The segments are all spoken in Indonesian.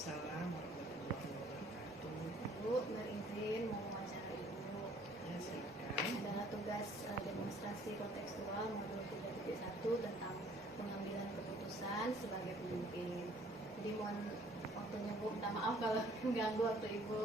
Waalaikumsalam warahmatullahi wabarakatuh. Bu, berizin mau wawancara Ibu. Ya, silakan. Adalah tugas demonstrasi kontekstual modul 3.1 tentang pengambilan keputusan sebagai pemimpin. Jadi mohon waktunya Bu, minta maaf kalau mengganggu waktu Ibu.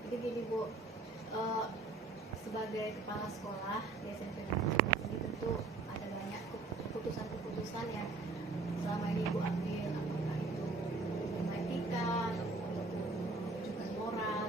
Jadi gini Bu, sebagai kepala sekolah di SMP Negeri ini tentu ada banyak keputusan-keputusan yang selama ini Ibu ambil, apakah itu etika ataupun juga moral.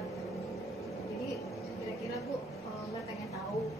Jadi kira-kira Bu, nggak pengen tahu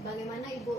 bagaimana Ibu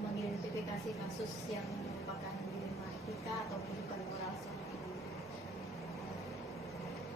mengidentifikasi kasus yang merupakan dilema etika atau kedudukan moral selama ini.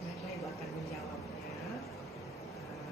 Maka Ibu akan menjawabnya.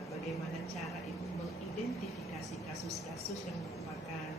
Bagaimana cara Ibu mengidentifikasi kasus-kasus yang merupakan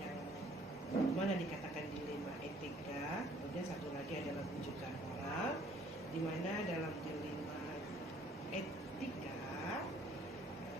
yang mana dikatakan dilema etika, kemudian satu lagi adalah rujukan moral, di mana dalam dilema etika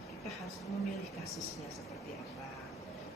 kita harus memilih kasusnya seperti apa.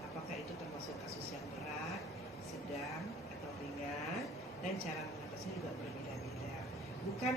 Apakah itu termasuk kasus yang berat, sedang, atau ringan, dan cara mengatasinya juga berbeda-beda. Bukan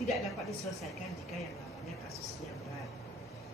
tidak dapat diselesaikan jika yang namanya kasusnya berat,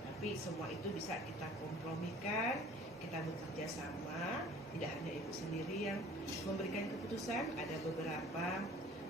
tapi semua itu bisa kita kompromikan, kita bekerja sama. Tidak hanya Ibu sendiri yang memberikan keputusan, ada beberapa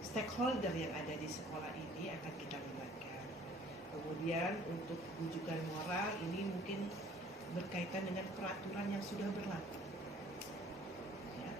stakeholder yang ada di sekolah ini akan kita libatkan. Kemudian untuk rujukan moral ini mungkin berkaitan dengan peraturan yang sudah berlaku ya.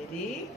Jadi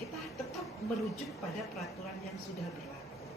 kita tetap merujuk pada peraturan yang sudah berlaku,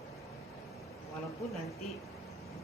walaupun nanti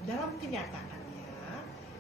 dalam kenyataannya,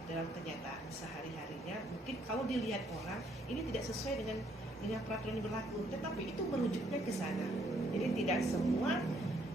dalam kenyataan sehari-harinya mungkin kalau dilihat orang ini tidak sesuai dengan peraturan yang berlaku, tetapi itu merujuknya ke sana. Jadi tidak semua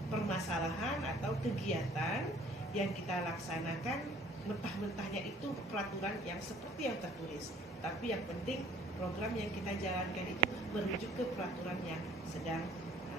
permasalahan atau kegiatan yang kita laksanakan mentah-mentahnya itu peraturan yang seperti yang tertulis, tapi yang penting program yang kita jalankan itu merujuk ke peraturan yang sedang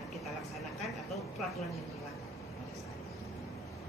kita laksanakan atau peraturan yang berlaku pada saat itu.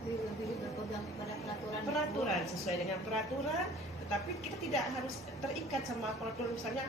Lebih berpegang pada Peraturan sesuai dengan peraturan, tetapi kita tidak harus terikat sama peraturan. Misalnya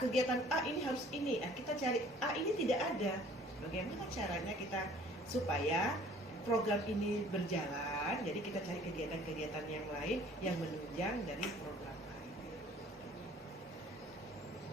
kegiatan A ini harus ini, kita cari A ini tidak ada. Bagaimana caranya kita supaya program ini berjalan? Jadi kita cari kegiatan-kegiatan yang lain yang menunjang dari program A ini.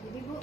Jadi Bu,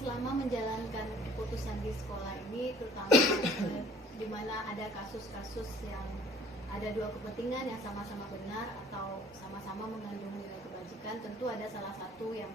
selama menjalankan keputusan di sekolah ini, terutama di mana ada kasus-kasus yang ada dua kepentingan yang sama-sama benar atau sama-sama mengandung nilai kebajikan, tentu ada salah satu yang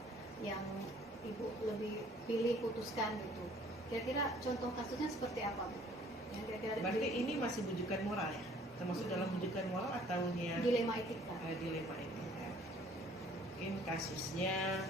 Ibu lebih pilih putuskan gitu. Kira-kira contoh kasusnya seperti apa Bu? Yang kira-kira berarti ini masih rujukan moral ya? Termasuk dalam rujukan moral atau dilema etika? Dilema etika. Mungkin kasusnya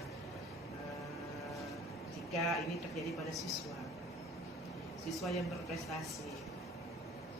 jika ini terjadi pada siswa yang berprestasi,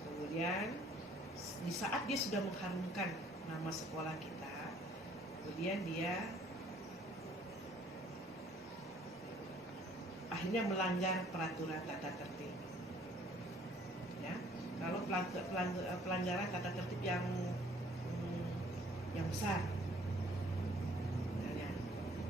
kemudian di saat dia sudah mengharumkan nama sekolah kita, kemudian dia akhirnya melanggar peraturan tata tertib. Ya, kalau pelanggaran tata tertib yang besar, misalnya,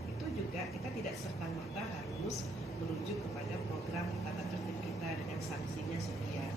itu juga kita tidak serta-merta harus merujuk kepada program tata tertib kita dengan sanksinya sekian.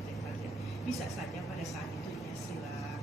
Bisa saja pada saat itu dia silam,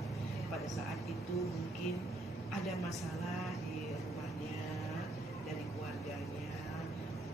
pada saat itu mungkin ada masalah di rumahnya, dari keluarganya.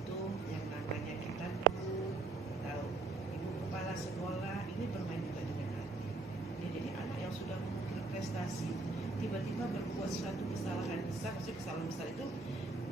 Itu yang namanya kita tahu ibu kepala sekolah ini bermain juga dengan hati. Jadi anak yang sudah mengukir prestasi tiba-tiba berbuat suatu kesalahan besar. Maksudnya kesalahan besar itu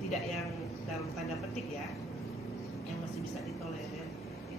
tidak yang dalam tanda petik ya, yang masih bisa ditolerir.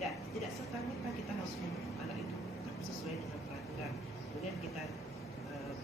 Tidak serta-merta kita harus menghukum anak itu sesuai dengan peraturan. Kemudian kita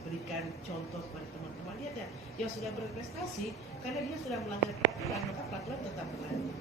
berikan contoh kepada teman-teman, lihat ya, yang sudah berprestasi karena dia sudah melanggar peraturan, maka peraturan tetap berlaku.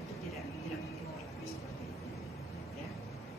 Itu tidak mungkin berlaku seperti itu. Ya,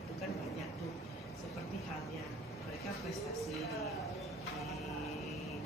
itu kan banyak tuh seperti halnya mereka prestasi di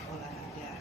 olahraga.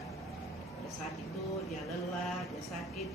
Pada saat itu dia lelah, dia sakit,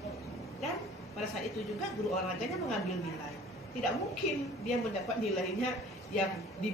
dan pada saat itu juga guru olahraganya mengambil nilai. Tidak mungkin dia mendapat nilainya yang di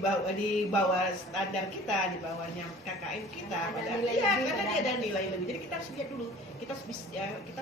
bawah standar kita, di bawahnya KKM kita, karena dia ada nilai lebih. Jadi kita harus lihat dulu, kita harus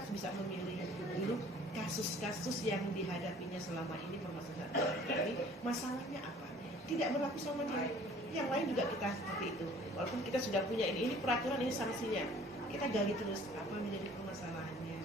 bisa memilih dulu kasus-kasus yang dihadapinya selama ini, permasalahan ini, masalahnya apa. tidak berlaku sama dia. Yang lain juga kita seperti itu. Walaupun kita sudah punya ini peraturan, ini sanksinya. Kita gali terus apa menjadi permasalahannya.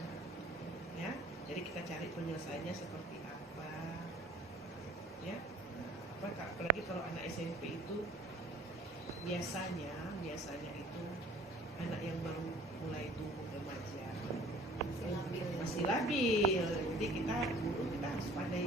Ya, jadi kita cari penyelesaiannya seperti apa. Ya, apalagi kalau anak SMP itu biasanya itu anak yang baru mulai tumbuh remaja, masih labil. Jadi guru kita harus pandai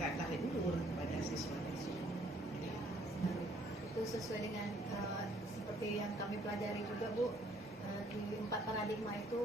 tarik ulur pada siswa tersebut. Itu sesuai dengan seperti yang kami pelajari juga Bu, di 4 paradigma itu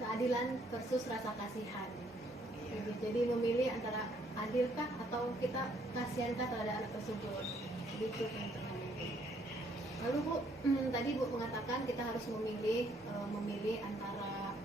keadilan versus rasa kasihan. Jadi memilih antara adilkah atau kita kasihankah terhadap anak tersebut. Itu yang terjadi. Lalu Bu, tadi Bu mengatakan kita harus memilih antara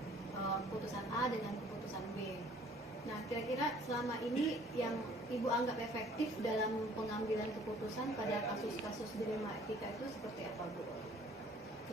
keputusan A dengan keputusan B. Nah, kira-kira selama ini yang Ibu anggap efektif dalam pengambilan keputusan pada kasus-kasus dilema etika itu seperti apa Bu?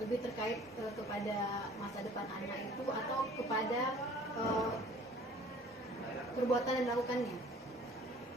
Lebih terkait kepada masa depan anak itu atau kepada perbuatan yang dilakukannya?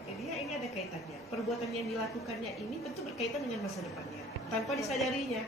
Ini ada kaitannya. Perbuatan yang dilakukannya ini tentu berkaitan dengan masa depannya tanpa disadarinya.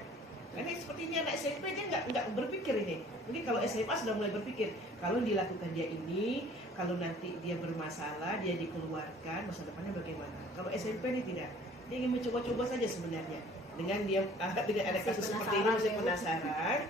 Karena sepertinya anak SMP dia nggak berpikir ini. Mungkin kalau SMA sudah mulai berpikir kalau dilakukan dia ini, kalau nanti dia bermasalah, dia dikeluarkan, masa depannya bagaimana. Kalau SMP ini tidak. Dia ingin mencoba-coba saja sebenarnya. Dengan dia dengan ada kasus seperti ini masih penasaran.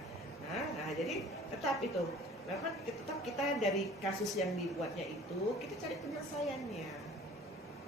Nah, jadi tetap itu. Bahkan tetap kita dari kasus yang dibuatnya itu kita cari penyelesaiannya.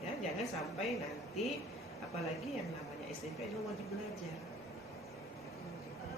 Ya, jangan sampai nanti apalagi yang namanya SMP adalah wajib belajar.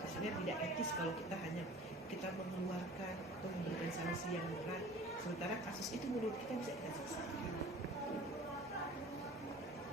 Rasanya tidak etis kalau kita hanya mengeluarkan atau memberikan sanksi yang berat, sementara kasus itu menurut kita bisa kita selesaikan.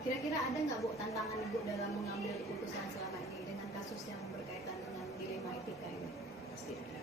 Kira-kira ada nggak Bu tantangan Ibu dalam mengambil keputusan selama ini dengan kasus yang berkaitan dengan dilema etika ini? Pasti ada,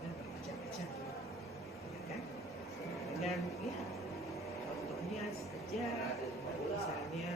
dan bermacam-macam, ya kan? Dan ya, contohnya saja misalnya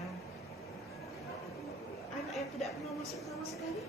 anak yang tidak pernah masuk sama sekali,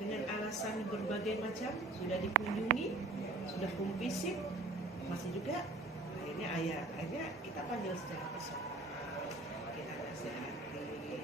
dengan alasan berbagai macam sudah dikunjungi, sudah kumpisik, masih juga akhirnya kita panggil secara personal, kita nasihati,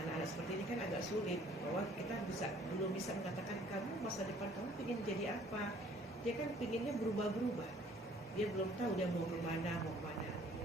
anak-anak seperti ini kan agak sulit bahwa kita belum bisa mengatakan kamu masa depan kamu ingin jadi apa. Dia kan pinginnya berubah-berubah, dia belum tahu dia mau kemana,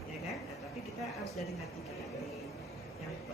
ya kan? Nah, tapi kita harus dari hati ke hati.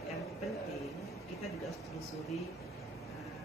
Yang penting kita juga harus telusuri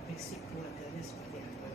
basic keluarganya seperti apa.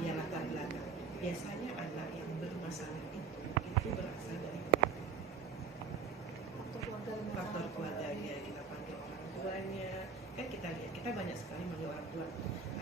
Iya, latar belakang. Biasanya anak yang bermasalah itu berasal dari faktor keluarganya. Kita panggil orang tuanya. Kan kita lihat, kita banyak sekali manggil orang tua.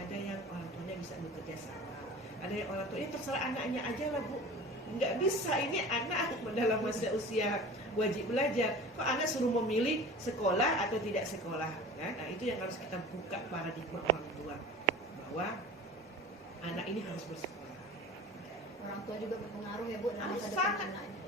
Ada yang orang tuanya bisa bekerja sama. Ada yang orang tuanya terserah anaknya aja lah Bu. Nggak bisa, ini anak dalam masa usia wajib belajar. Kok anak suruh memilih sekolah atau tidak sekolah? Nah, itu yang harus kita buka paradigma orang tua. Bahwa anak ini harus bersekolah. Orang tua juga berpengaruh ya Bu dalam masa depan anaknya.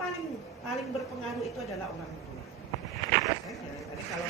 Paling berpengaruh itu adalah orang tua. Jadi kalau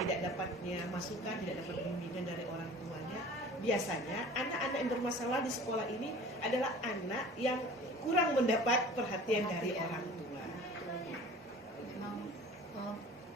tidak dapatnya masukan, tidak dapat bimbingan dari orang tuanya, biasanya anak-anak yang bermasalah di sekolah ini adalah anak yang kurang mendapat perhatian dari orang tua. Memang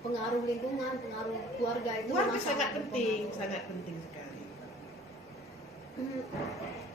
pengaruh lingkungan, pengaruh keluarga itu sangat penting sekali.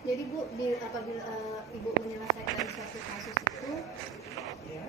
Jadi Bu, apabila Ibu menyelesaikan suatu kasus itu, ya,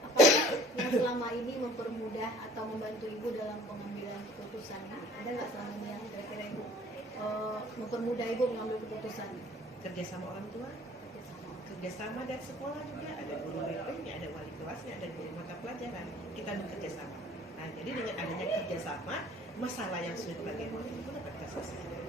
apakah yang selama ini mempermudah atau membantu Ibu dalam pengambilan keputusan? Ada nggak selama ini yang kira-kira Ibu mempermudah Ibu mengambil keputusan? Kerjasama orang tua, kerjasama dan sekolah juga, ada guru BP-nya, ada wali kelasnya, ada guru mata pelajaran, kita bekerja sama. Nah, jadi dengan adanya kerjasama, masalah yang sulit bagaimana itu dapat terselesaikan.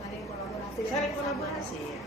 Saling kolaborasi. Ya.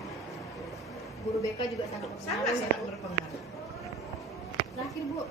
Guru BK juga sangat berpengaruh. Terakhir Bu,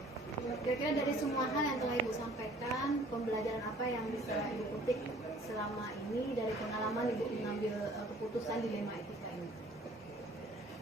kira-kira dari semua hal yang telah Ibu sampaikan, pembelajaran apa yang bisa Ibu petik selama ini dari pengalaman Ibu mengambil keputusan dilema etika ini?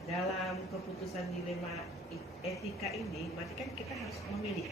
Dalam keputusan dilema etika ini, berarti kan kita harus memilih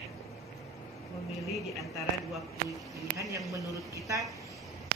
di antara dua pilihan yang menurut kita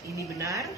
ini benar,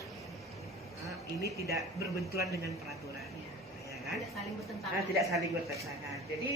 ini tidak berbenturan dengan peraturan, ya kan? Tidak saling bertentangan. Tidak saling bertentangan. Jadi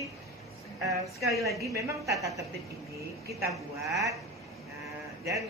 sekali lagi memang tata tertib ini kita buat dan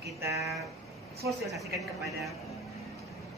kita sosialisasikan kepada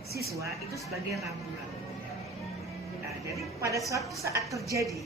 siswa itu sebagai rambu-rambu. Nah, jadi pada suatu saat terjadi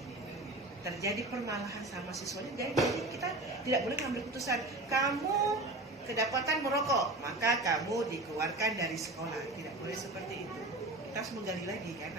permalahan sama siswanya, jadi kita tidak boleh mengambil keputusan kamu kedapatan merokok maka kamu dikeluarkan dari sekolah. Tidak boleh seperti itu. Kita harus menggali lagi kan,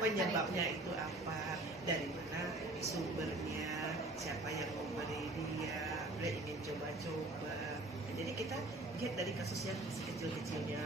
penyebabnya itu apa, dari mana sumbernya, siapa yang memberi dia ingin coba-coba. Nah, jadi kita lihat dari kasus yang kecil-kecilnya,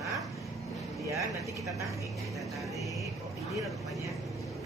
kemudian nanti kita tarik oh ini rupanya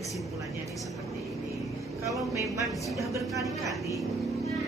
kesimpulannya ini seperti ini. Kalau memang sudah berkali-kali, nah,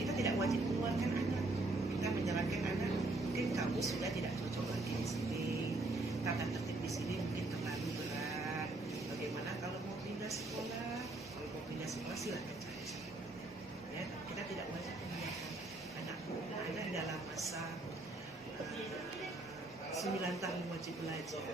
kita tidak wajib mengeluarkan anak. Kita menyarankan anak, mungkin kamu sudah tidak cocok lagi di sini. Tata tertib di sini mungkin terlalu berat. Bagaimana kalau mau pindah sekolah? Kalau mau pindah sekolah silakan cari sekolah. Ya, kita tidak wajib mengeluarkan anak dalam masa 9 tahun wajib belajar.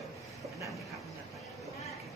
Anak berhak mendapat pendidikan.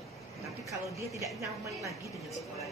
Tapi kalau dia tidak nyaman lagi dengan sekolah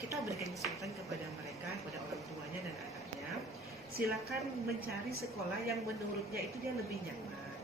kita berikan kesempatan kepada mereka, kepada orang tuanya dan anaknya, silakan mencari sekolah yang menurutnya itu dia lebih nyaman.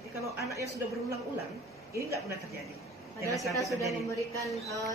Jadi kalau anaknya sudah berulang-ulang, ini nggak pernah terjadi. Padahal kita sudah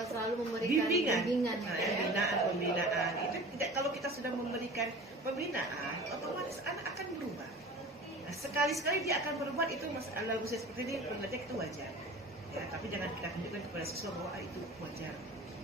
selalu memberikan bimbingan. Pembinaan. Itu tidak, kalau kita sudah memberikan pembinaan, otomatis anak akan berubah. Nah, sekali-sekali dia akan berubah, itu masalah usia seperti ini, sebenarnya itu wajar. Ya, tapi jangan kita tunjukkan kepada siswa bahwa itu wajar.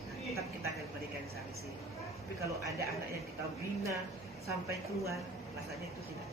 Nah, tetap kita akan berikan sanksi. Tapi kalau ada anak yang kita bina sampai keluar, rasanya itu tidak,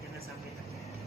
jangan sampai terjadi.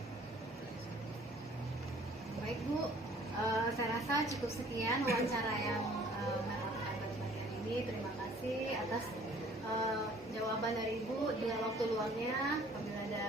Baik Bu, saya rasa cukup sekian wawancara yang melakukan pada pagi hari ini. Terima kasih atas jawaban dari Ibu dengan waktu luangnya. Apabila ada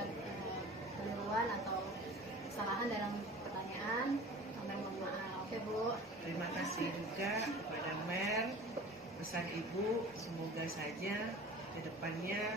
keliruan atau kesalahan dalam pertanyaan, kami mohon maaf. Oke Bu. Terima kasih juga kepada Mer. Pesan Ibu, semoga saja ke depannya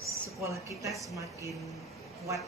sekolah kita semakin kuat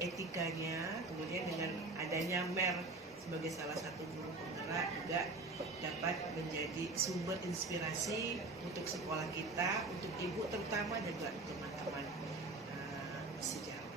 etikanya, kemudian dengan adanya Mer sebagai salah satu guru penggerak juga dapat menjadi sumber inspirasi untuk sekolah kita, untuk ibu terutama dan juga teman-teman sejawat.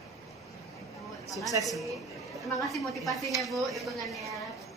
Sukses semua. Terima kasih motivasinya Bu, dukungannya.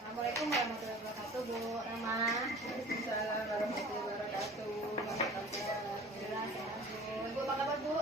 Assalamualaikum warahmatullahi wabarakatuh Bu Rama. Waalaikumsalam warahmatullahi wabarakatuh. Alhamdulillah sehat Bu. Ibu apa kabar Bu?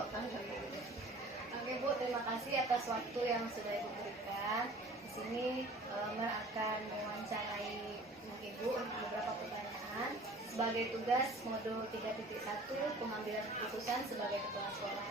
Oke Bu, terima kasih atas waktu yang sudah Ibu berikan. Di sini Mer akan mewawancarai Ibu untuk beberapa pertanyaan sebagai tugas modul 3.1 pengambilan keputusan sebagai kepala sekolah.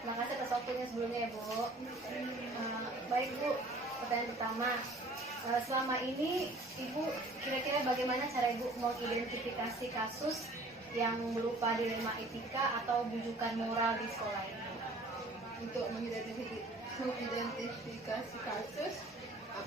Terima kasih atas waktunya sebelumnya ya Bu. Baik Bu, pertanyaan pertama. Selama ini Ibu kira-kira bagaimana cara Ibu mengidentifikasi kasus yang berupa dilema etika atau bujukan moral di sekolah ini? Untuk mengidentifikasi kasus,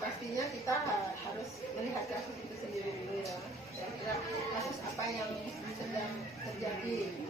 pastinya kita harus melihat kasus itu sendiri dulu ya. Kira-kira kasus apa yang sedang terjadi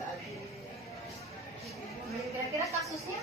saat ini. Kira-kira kasusnya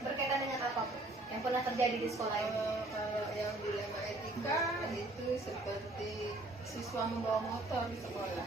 berkaitan dengan apa Bu? Yang pernah terjadi di sekolah ini? Kalau yang dilema etika itu seperti siswa membawa motor di sekolah.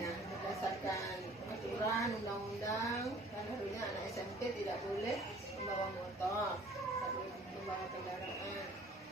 Nah, berdasarkan aturan undang-undang, kan harusnya anak SMP tidak boleh membawa motor, harus membawa kendaraan.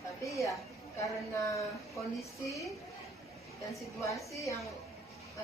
Tapi ya karena kondisi dan situasi yang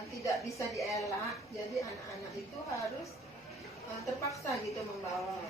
tidak bisa dielak, jadi anak-anak itu harus terpaksa gitu membawa.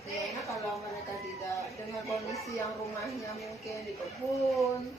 Karena kalau mereka tidak dengan kondisi yang rumahnya mungkin di kebun,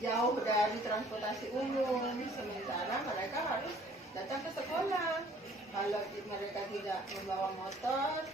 jauh dari transportasi umum, sementara mereka harus datang ke sekolah. Kalau mereka tidak membawa motor,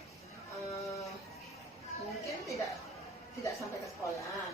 mungkin tidak sampai ke sekolah.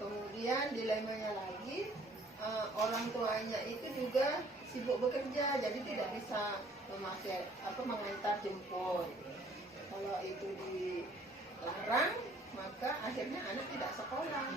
Kemudian dilemanya lagi, orang tuanya itu juga sibuk bekerja, jadi tidak bisa mengantar jemput. Kalau itu dilarang, maka akhirnya anak tidak sekolah.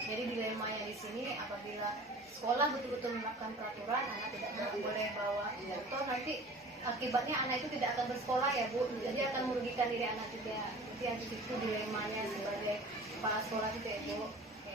Jadi dilemanya di sini apabila sekolah betul-betul menerapkan peraturan, anak tidak boleh bawa motor, nanti akibatnya anak itu tidak akan bersekolah ya Bu, jadi akan merugikan diri anak juga. Jadi yang itu dilemanya sebagai kepala sekolah itu ya Bu. Oke.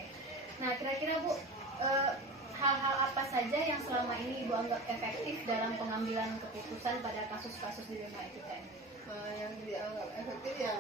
Nah kira-kira Bu, hal-hal apa saja yang selama ini Ibu anggap efektif dalam pengambilan keputusan pada kasus-kasus dilema etika ini? Yang dianggap efektif ya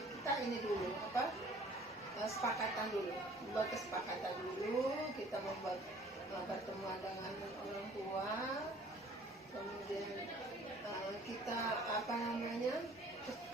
kita ini dulu kesepakatan dulu, membuat kesepakatan dulu, kita membuat pertemuan dengan orang tua, kemudian kita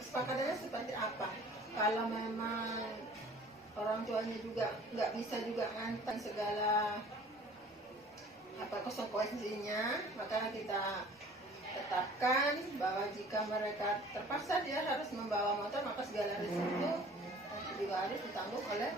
kesepakatannya seperti apa. Kalau memang orang tuanya juga nggak bisa juga ngantar segala konsekuensinya, maka kita tetapkan bahwa jika mereka terpaksa dia harus membawa motor, maka segala risiko juga harus ditanggung oleh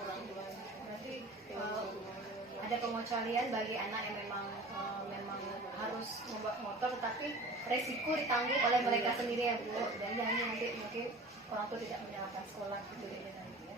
orang tuanya. Berarti ada pengecualian bagi anak yang memang harus membawa motor, tetapi resiko ditanggung oleh mereka sendiri ya Bu. Dan nanti mungkin orang tua tidak menyalahkan sekolah gitu ya nanti ya.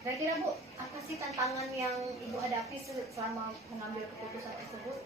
Kira-kira Bu, apa sih tantangan yang Ibu hadapi selama mengambil keputusan tersebut?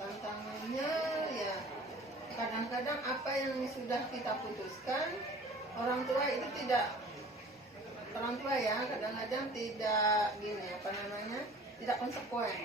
Tantangannya ya kadang-kadang apa yang sudah kita putuskan orang tua kadang-kadang tidak tidak konsekuen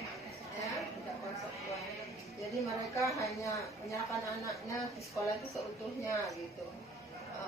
ya, tidak konsekuen. Jadi mereka hanya menyalahkan anaknya di sekolah itu seutuhnya gitu.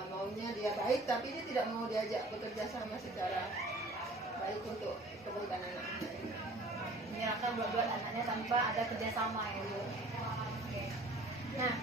Maunya dia baik tapi dia tidak mau diajak bekerja sama secara baik untuk kebaikan anaknya. Menyerahkan dua-dua anaknya tanpa ada kerjasama ya Bu. Oke. Nah,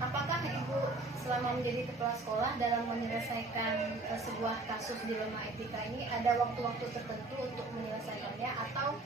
apakah Ibu selama menjadi kepala sekolah dalam menyelesaikan sebuah kasus dilema etika ini ada waktu-waktu tertentu untuk menyelesaikannya atau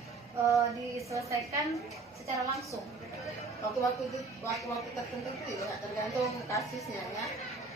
diselesaikan secara langsung? Waktu-waktu tertentu itu ya tergantung kasusnya ya.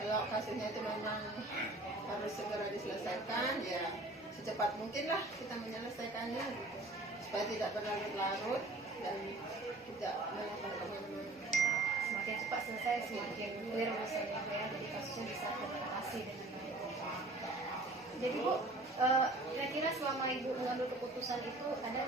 Kalau kasusnya itu memang harus segera diselesaikan ya secepat mungkin lah kita menyelesaikannya gitu, supaya tidak berlarut-larut dan tidak melakukan kemana-mana. Semakin cepat selesai semakin clear urusannya Bu ya, jadi kasusnya bisa teratasi dengan baik. Jadi Bu, kira-kira selama Ibu mengambil keputusan itu ada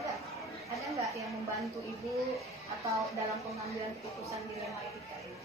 nggak yang membantu Ibu atau dalam pengambilan keputusan dilema etika ini?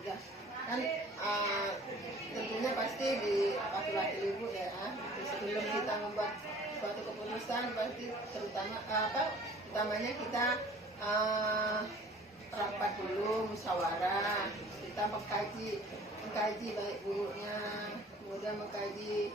Ada kan tentunya pasti diwakili Ibu ya. Sebelum kita membuat suatu keputusan pasti utamanya kita rapat dulu, musyawarah, kita mengkaji baik buruknya, kemudian mengkaji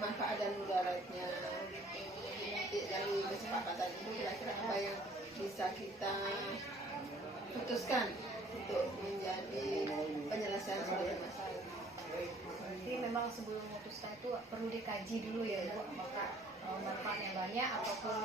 manfaat dan mudaratnya. Nanti dari kesepakatan itu kira-kira apa yang bisa kita putuskan untuk menjadi penyelesaian suatu masalah. Jadi memang sebelum memutuskan itu perlu dikaji dulu ya Bu, apakah manfaatnya banyak ataupun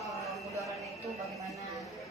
mudaratnya itu bagaimana,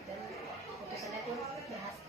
dan putusannya itu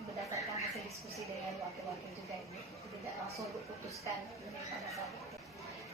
berdasarkan hasil diskusi dengan wakil-wakil juga Ibu, tidak langsung diputuskan pada saat itu.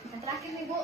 Dan terakhir nih Bu,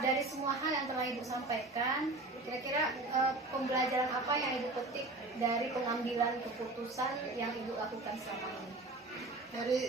dari semua hal yang telah Ibu sampaikan, kira-kira pembelajaran apa yang Ibu petik dari pengambilan keputusan yang Ibu lakukan selama ini? Dari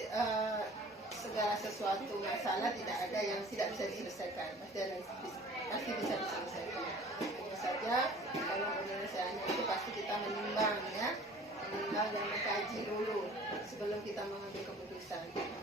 segala sesuatu masalah tidak ada yang tidak bisa diselesaikan, pasti bisa diselesaikan. Tentu saja kalau penyelesaiannya itu pasti kita menimbang dan mengkaji dulu sebelum kita mengambil keputusan.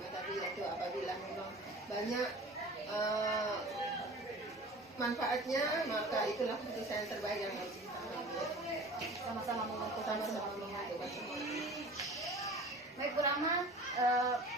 Tapi itu apabila memang banyak manfaatnya, maka itulah keputusan yang terbaik yang harus kita ambil. Sama-sama menentukan semua pihak. Baik Bu Rahma,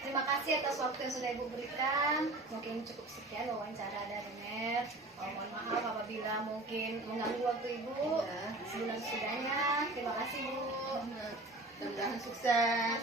terima kasih atas waktu yang sudah Ibu berikan. Mungkin cukup sekian wawancara dari Mer. Mohon maaf apabila mungkin mengganggu waktu Ibu. Sebelum-sebelumnya, terima kasih Bu. Mudah-mudahan sukses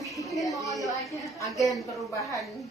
Mohon doanya. agen perubahan.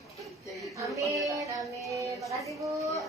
Amin, amin. Terima kasih Bu.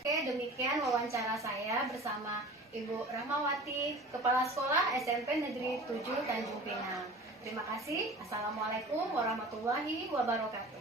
Oke, demikian wawancara saya bersama Ibu Rahmawati, Kepala Sekolah SMP Negeri 7 Tanjung Pinang. Terima kasih. Assalamualaikum warahmatullahi wabarakatuh.